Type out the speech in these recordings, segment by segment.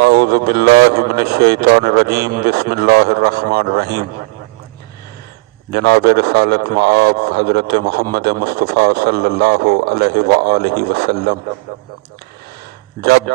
اعوذ باللہ من الشیطان الرجیم بسم اللہ الرحمن الرحیم۔ جناب رسالت معاب حضرت محمد مصطفیٰ صلی اللہ علیہ وآلہ وسلم جب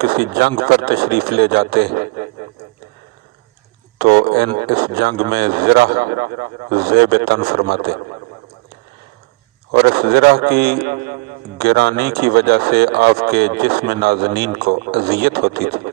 کسی جنگ پر تشریف لے جاتے تو اس جنگ میں زرہ زیب تن فرماتے، اور اس زرہ کی گرانی کی وجہ سے آپ کے جسم نازنین کو اذیت ہوتی تھی۔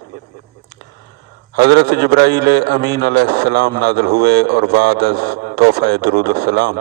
حضرت جبرائیل امین علیہ السلام نازل ہوئے اور بعد از تحفہ درود السلام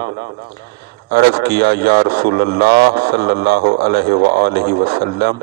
عرض کیا، یا رسول اللہ صلی اللہ علیہ وآلہ وسلم،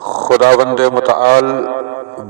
خداوند متعال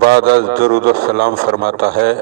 بعد از درود السلام فرماتا ہے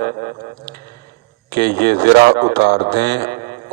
کہ یہ زرہ اتار دیں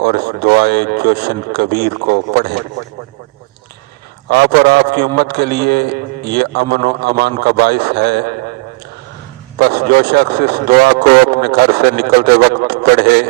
اور اس دعائے جوشن کبیر کو پڑھیں۔ آپ اور آپ کی امت کے لیے یہ امن و امان کا باعث ہے، پس جو شخص اس دعا کو اپنے گھر سے نکلتے وقت پڑھے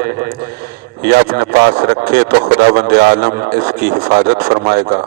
یا اپنے پاس رکھے تو خداوند عالم اس کی حفاظت فرمائے گا۔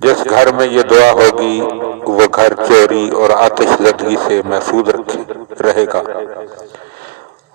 جس گھر میں یہ دعا ہوگی وہ گھر چوری اور آتش زدگی سے محفوظ رہے گا،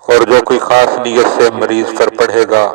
اور جو کوئی خاص نیت سے مریض پر پڑھے گا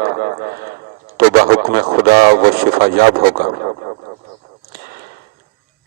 تو بحکم خدا وہ شفا یاب ہوگا۔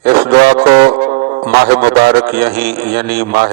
اس دعا کو ماہ مبارک یعنی ماہ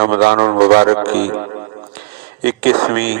رمضان المبارک کی 21ویں،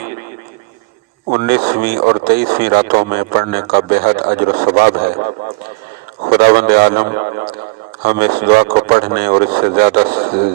19ویں اور 23ویں راتوں میں پڑھنے کا بے حد اجر و ثواب ہے۔ خداوند عالم ہمیں اس دعا کو پڑھنے اور اس سے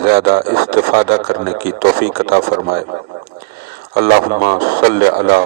زیادہ استفادہ کرنے کی توفیق عطا فرمائے۔ اللہم صلی علی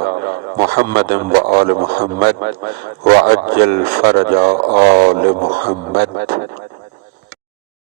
محمد و آل محمد وعجل فرج آل محمد۔